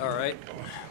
All right.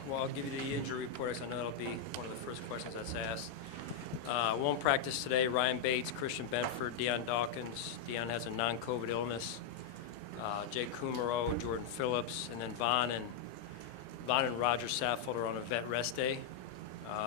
Well, I'll give you the injury report, because I know that'll be one of the first questions that's asked. Won't practice today. Ryan Bates, Christian Benford, Deion Dawkins. Deion has a non-COVID illness. Jay Kumaro, Jordan Phillips, and then Vaughn and Roger Saffold are on a vet rest day.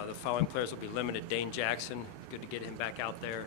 The following players will be limited. Dane Jackson, good to get him back out there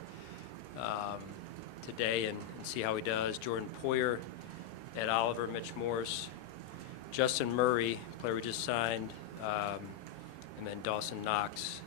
today and see how he does. Jordan Poyer, Ed Oliver, Mitch Morse, Justin Murray, player we just signed, and then Dawson Knox,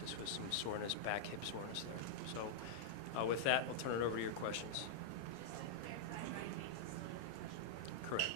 just with some soreness, back hip soreness there. So with that, I'll turn it over to your questions. Correct.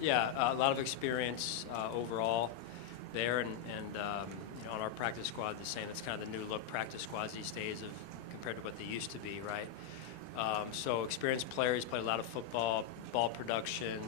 Yeah, a lot of experience overall there, and you know, on our practice squad, the same. It's kind of the new look practice squads these days compared to what they used to be, right? So experienced players, played a lot of football, ball production.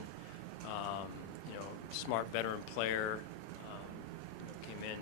You know, smart veteran player. Came in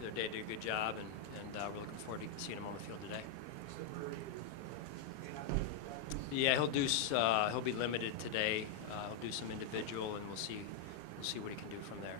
the other day, did a good job, and we're looking forward to seeing him on the field today. Yeah, he'll be limited today. He'll do some individual, and we'll see what he can do from there.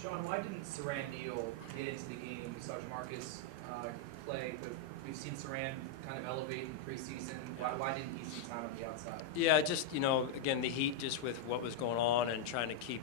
Sean, why didn't Saran Neal get into the game? We saw Jamarcus play, but we've seen Saran kind of elevate in preseason. Why didn't he see time on the outside? Yeah, just, you know, again, the heat, just with what was going on and trying to keep.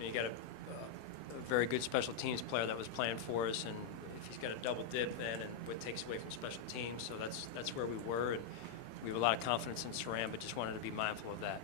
You got a very good special teams player that was playing for us, and if he's got a double dip then, and what takes away from special teams, so that's where we were, and we have a lot of confidence in Saran, but just wanted to be mindful of that.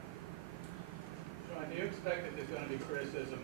Sean, do you expect that there's going to be criticism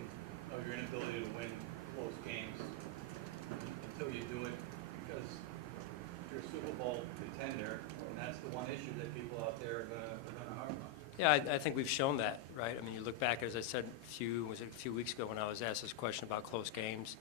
of your inability to win close games until you do it? Because you're a Super Bowl contender, and that's the one issue that people out there are going to harp on. Yeah, I think we've shown that, right? I mean, you look back, as I said a few weeks ago when I was asked this question about close games.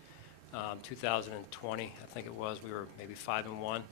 2020, I think it was, we were maybe 5-1.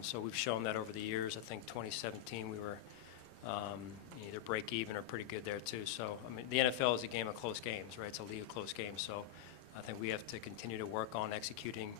So we've shown that over the years. I think 2017 we were either break even or pretty good there too. So I mean, the NFL is a game of close games, right? It's a league of close games. So I think we have to continue to work on executing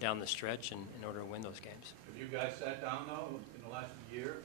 down the stretch in order to win those games. Have you guys sat down though in the last year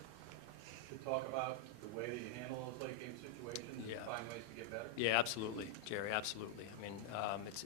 to talk about the way that you handle those late game situations and find ways to get better? Yeah, absolutely, Jerry. Absolutely. I mean,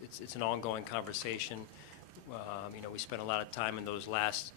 it's an ongoing conversation. You know, we spent a lot of time in those last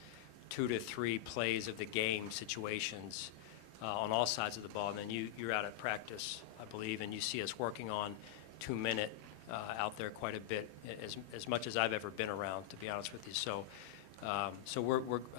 2 to 3 plays of the game situations on all sides of the ball, and then you're out at practice, I believe, and you see us working on 2-minute out there quite a bit, as much as I've ever been around, to be honest with you. So, I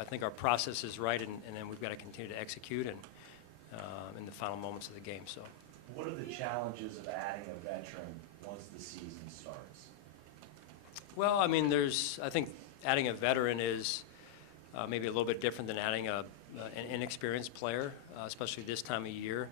think our process is right, and then we've got to continue to execute and in the final moments of the game. So, what are the challenges of adding a veteran once the season starts? Well, I mean, I think adding a veteran is maybe a little bit different than adding an inexperienced player, especially this time of year.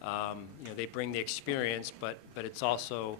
You know, they bring the experience, but it's also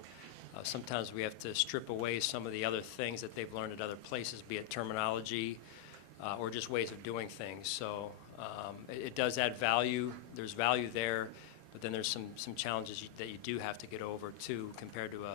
sometimes we have to strip away some of the other things that they've learned at other places, be it terminology or just ways of doing things. So it does add value. There's value there, but then there's some challenges that you do have to get over too, compared to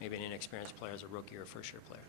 maybe an inexperienced player as a rookie or a first-year player.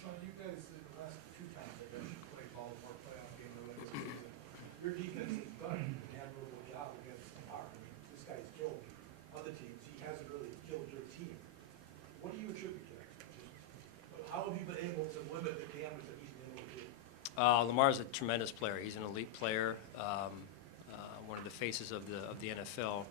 Sean, you guys, the last 2 times I guess you played Baltimore playoff game earlier this season, your defense has done an admirable job against Lamar. I mean, this guy's killed other teams. He hasn't really killed your team. What do you attribute to that? How have you been able to limit the damage that he's been able to do? Lamar's a tremendous player. He's an elite player, one of the faces of the NFL,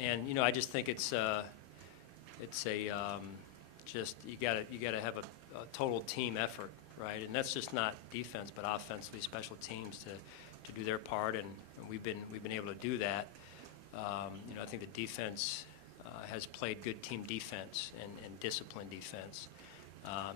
and you know, I just think it's just you gotta have a total team effort, right? And that's just not defense, but offensively, special teams to do their part, and we've been able to do that. You know, I think the defense has played good team defense and disciplined defense.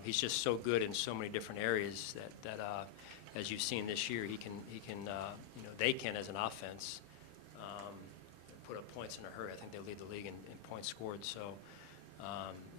He's just so good in so many different areas that as you've seen this year, he can you know, they can, as an offense, put up points in a hurry. I think they lead the league in points scored. So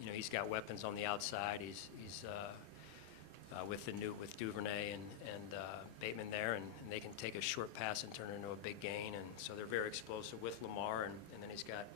you know, he's got weapons on the outside. He's with Duvernay and Bateman there, and they can take a short pass and turn it into a big gain. And so they're very explosive with Lamar, and then he's got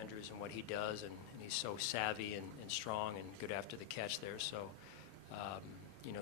Andrews and what he does, and he's so savvy and strong and good after the catch there. So,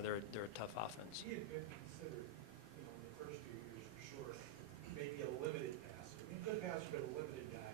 they're a tough offense. He had been considered, in the first few years for sure, maybe a limited passer. I mean, good passer, but a limited guy.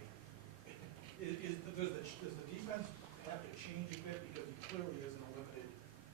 Does the defense have to change a bit because he clearly isn't a limited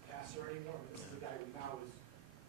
passer anymore? I mean, this is a guy who now is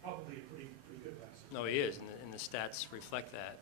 probably a pretty good passer. No, he is, and the stats reflect that.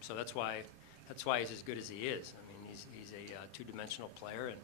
So that's why he's as good as he is. I mean, he's a two-dimensional player and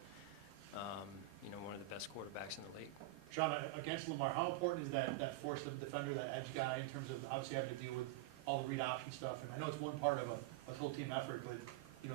one of the best quarterbacks in the league. Sean, against Lamar, how important is that force of defender, that edge guy, in terms of obviously having to deal with all the read option stuff? And I know it's one part of a whole team effort, but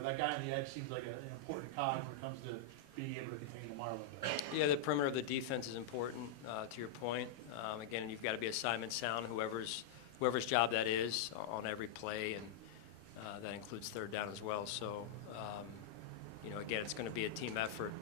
that guy on the edge seems like an important cog when it comes to being able to contain Lamar a little bit. Yeah, the perimeter of the defense is important, to your point. Again, you've got to be assignment sound, whoever's job that is on every play, and that includes third down as well. So, again, it's going to be a team effort.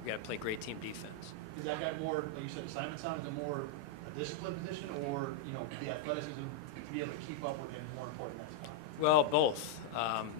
You've got to play great team defense. Is that guy more, like you said, assignment sound? Is it more a disciplined position, or the athleticism to be able to keep up with him more important next time? Well, both.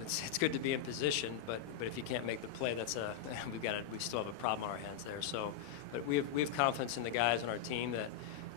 It's good to be in position, but if you can't make the play, we still have a problem on our hands there. So, but we have confidence in the guys on our team that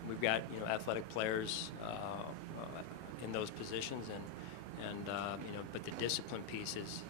we've got athletic players in those positions, and but the discipline piece is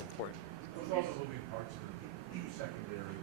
important. With all the moving parts of the secondary,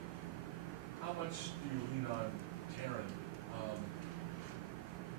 how much do you lean on Taryn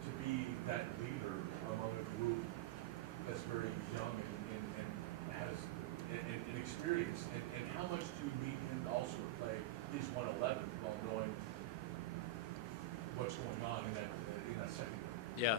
to be that leader among a group that's very young and has inexperience? And how much do you need him also to play his 111 while knowing what's going on in that secondary? Yeah.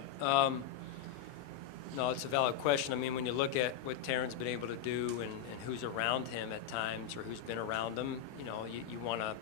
No, it's a valid question. I mean, when you look at what Taryn's been able to do and who's around him at times, or who's been around him, you want a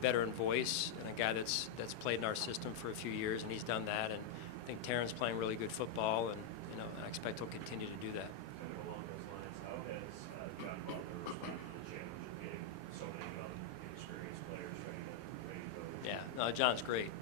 veteran voice and a guy that's played in our system for a few years, and he's done that. And I think Taryn's playing really good football, and I expect he'll continue to do that. Kind of along those lines, how has John Butler responded to the challenge of getting so many young, inexperienced players ready to go? Yeah, no, John's great.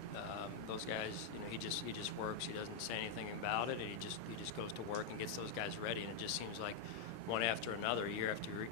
Those guys, he just works. He doesn't say anything about it, and he just goes to work and gets those guys ready. And it just seems like one after another, year after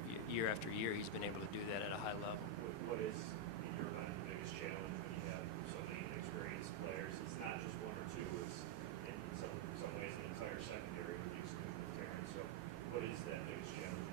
year, he's been able to do that at a high level. What is, in your mind, the biggest challenge when you have so many inexperienced players? It's not just one or two. It's in some ways an entire secondary with the exclusion of Taryn. So, what is that biggest challenge?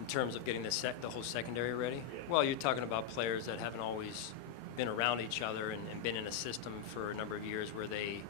In terms of getting the whole secondary ready? Yeah. Well, you're talking about players that haven't always been around each other and been in a system for a number of years where they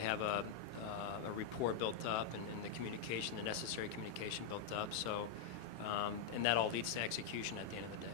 have a rapport built up and the necessary communication built up. So, and that all leads to execution at the end of the day.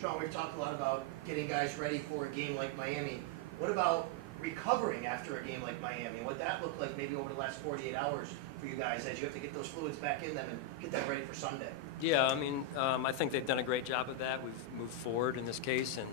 Sean, we've talked a lot about getting guys ready for a game like Miami. What about recovering after a game like Miami? What that looked like maybe over the last 48 hours for you guys as you have to get those fluids back in them and get that ready for Sunday? Yeah, I mean, I think they've done a great job of that. We've moved forward in this case, and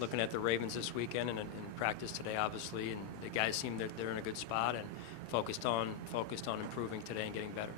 looking at the Ravens this weekend and in practice today, obviously, and the guys seem they're in a good spot and focused on improving today and getting better.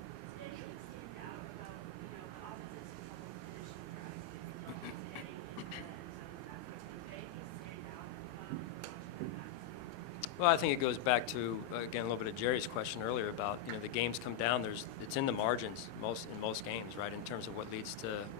Well, I think it goes back to, again, a little bit of Jerry's question earlier about, the games come down. It's in the margins in most games, right, in terms of what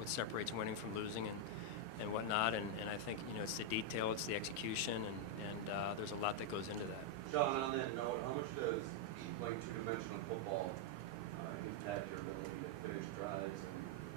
separates winning from losing and whatnot. And I think, it's the detail, it's the execution, and there's a lot that goes into that. John, on that note, how much does playing two-dimensional football impact your ability to finish drives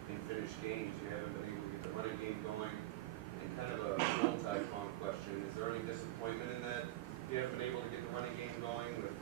and finish games? You haven't been able to get the running game going. And kind of a multi-pronged question, is there any disappointment in that? You haven't been able to get the running game going with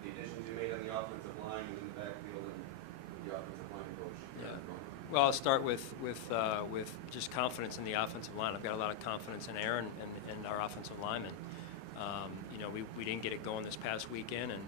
the additions you made on the offensive line and in the backfield and the offensive line coach. Yeah. Well, I'll start with just confidence in the offensive line. I've got a lot of confidence in Aaron and our offensive linemen. We didn't get it going this past weekend, and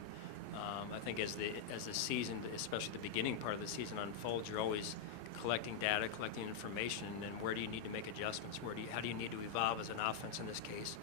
I think as the season, especially the beginning part of the season unfolds, you're always collecting data, collecting information, and then where do you need to make adjustments? How do you need to evolve as an offense in this case?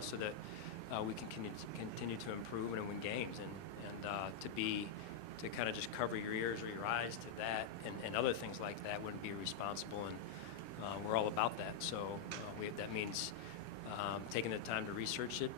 So that we can continue to improve and win games, and to kind of just cover your ears or your eyes to that and other things like that wouldn't be responsible, and we're all about that. So that means taking the time to research it,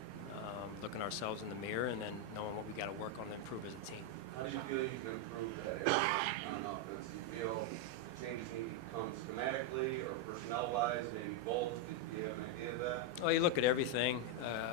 looking ourselves in the mirror, and then knowing what we got to work on to improve as a team. How do you feel you can improve that area on offense? Do you feel changes need to come schematically or personnel-wise, maybe both? Do you have an idea of that? Well, you look at everything.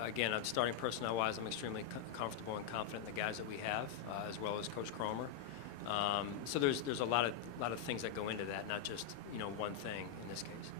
Again, I'm starting personnel-wise. I'm extremely comfortable and confident in the guys that we have, as well as Coach Cromer. So there's a lot of things that go into that, not just one thing in this case.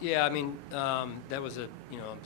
Yeah, I mean, that was a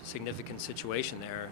significant situation there.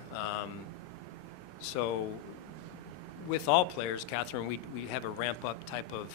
So with all players, Catherine, we have a ramp-up type of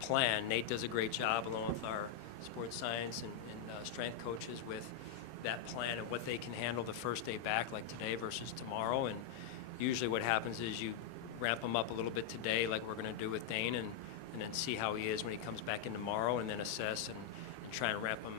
plan. Nate does a great job along with our sports science and strength coaches with that plan of what they can handle the first day back, like today versus tomorrow. And usually what happens is you ramp them up a little bit today, like we're going to do with Dane, and then see how he is when he comes back in tomorrow, and then assess and try and ramp him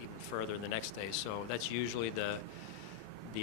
even further the next day. So that's usually the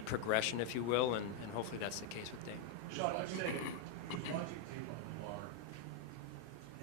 progression, if you will, and hopefully that's the case with Dane. Sean, I'm saying, just watching tape on Lamar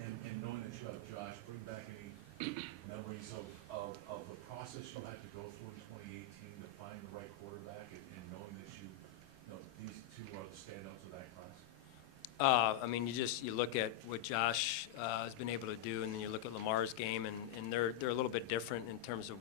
and knowing that you have Josh, bring back any memories of the process you had to go through in 2018 to find the right quarterback, and knowing that these two are the standouts of that class? I mean, you look at what Josh has been able to do, and then you look at Lamar's game, and they're a little bit different in terms of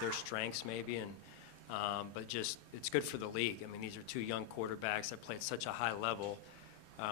their strengths maybe, and but just it's good for the league. I mean, these are two young quarterbacks that play at such a high level.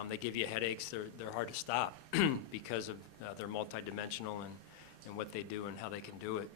They give you headaches. They're hard to stop because of they're multidimensional and what they do and how they can do it.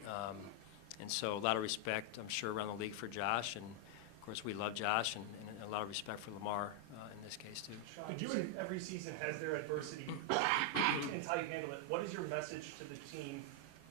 And so a lot of respect, I'm sure, around the league for Josh, and of course we love Josh, and a lot of respect for Lamar in this case too. Could you, every season has their adversity and how you handle it. What is your message to the team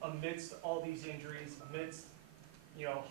amidst all these injuries, amidst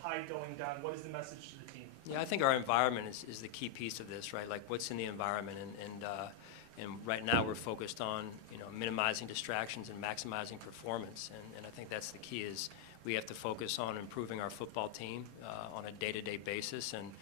Hyde going down? What is the message to the team? Yeah, I think our environment is the key piece of this, right? Like what's in the environment, and right now we're focused on minimizing distractions and maximizing performance, and I think that's the key. Is we have to focus on improving our football team on a day-to-day basis and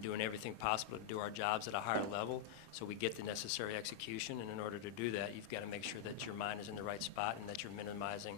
doing everything possible to do our jobs at a higher level so we get the necessary execution. And in order to do that, you've got to make sure that your mind is in the right spot and that you're minimizing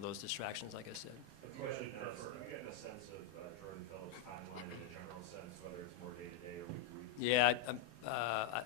those distractions, like I said. The question now is, have you gotten a sense of Jordan Phillips' timeline in a general sense, whether it's more day-to-day or week-to-week? Yeah,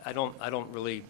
I don't really.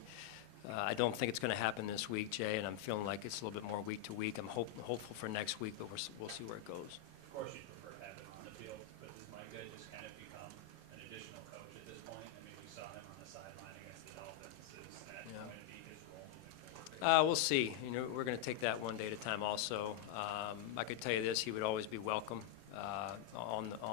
I don't think it's going to happen this week, Jay, and I'm feeling like it's a little bit more week to week. I'm hopeful for next week, but we'll see where it goes. Of course, you prefer to have him on the field, but does Micah just kind of become an additional coach at this point? I mean, we saw him on the sideline against the Dolphins. Is that going to be his role moving forward? We'll see. We're going to take that one day at a time. Also, I could tell you this: he would always be welcome. I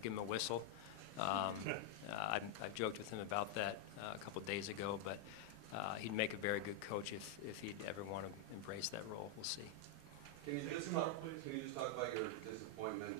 give him a whistle. I've joked with him about that a couple of days ago, but. He'd make a very good coach if he'd ever want to embrace that role. We'll see. Can you just talk about your disappointment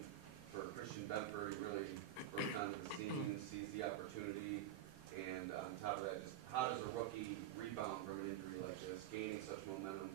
for Christian Benford? He really broke onto the scene, sees the opportunity, and on top of that, just how does a rookie rebound from an injury like this, gaining such momentum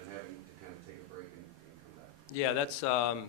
and having to kind of take a break and come back? Yeah, that's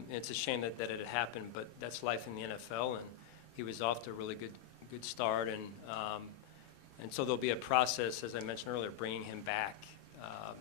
it's a shame that it had happened, but that's life in the NFL, and he was off to a really good start, and so there'll be a process, as I mentioned earlier, bringing him back.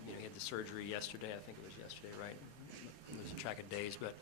He had the surgery yesterday. I think it was yesterday, right? I'm losing track of days, but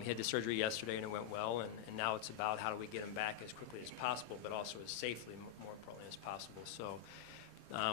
he had the surgery yesterday, and it went well. And now it's about how do we get him back as quickly as possible, but also as safely, more importantly, as possible. So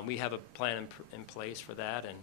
we have a plan in place for that. And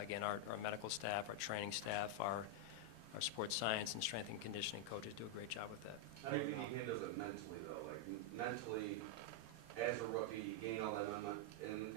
again, our medical staff, our training staff, our sports science and strength and conditioning coaches do a great job with that. How do you think he handles it mentally, though? Like mentally. As a rookie, you gain all that momentum,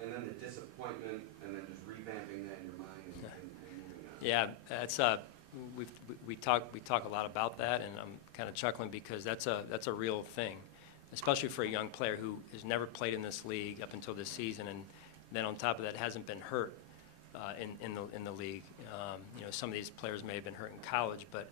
and then the disappointment, and then just revamping that in your mind and moving on. Yeah, that's we talk a lot about that, and I'm kind of chuckling because that's a real thing, especially for a young player who has never played in this league up until this season, and then on top of that hasn't been hurt in the league. Some of these players may have been hurt in college, but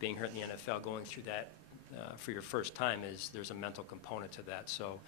being hurt in the NFL, going through that for your first time there's a mental component to that. So.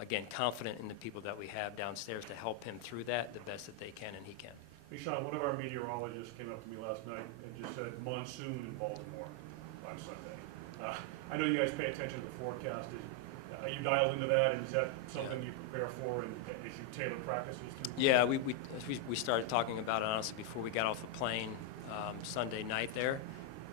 Again, confident in the people that we have downstairs to help him through that the best that they can, and he can. Hey, Sean, one of our meteorologists came up to me last night and just said monsoon in Baltimore on Sunday. I know you guys pay attention to the forecast. Are you dialed into that, and is that something you prepare for and as you tailor practices to? Yeah, we started talking about it, honestly, before we got off the plane Sunday night there.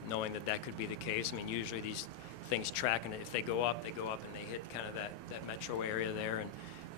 knowing that that could be the case. I mean, usually these things track, and if they go up, and they hit kind of that metro area there, and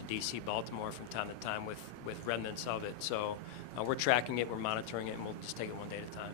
DC, Baltimore from time to time with remnants of it. So we're tracking it, we're monitoring it, and we'll just take it one day at a time.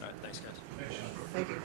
All right, thanks, guys. Thank you.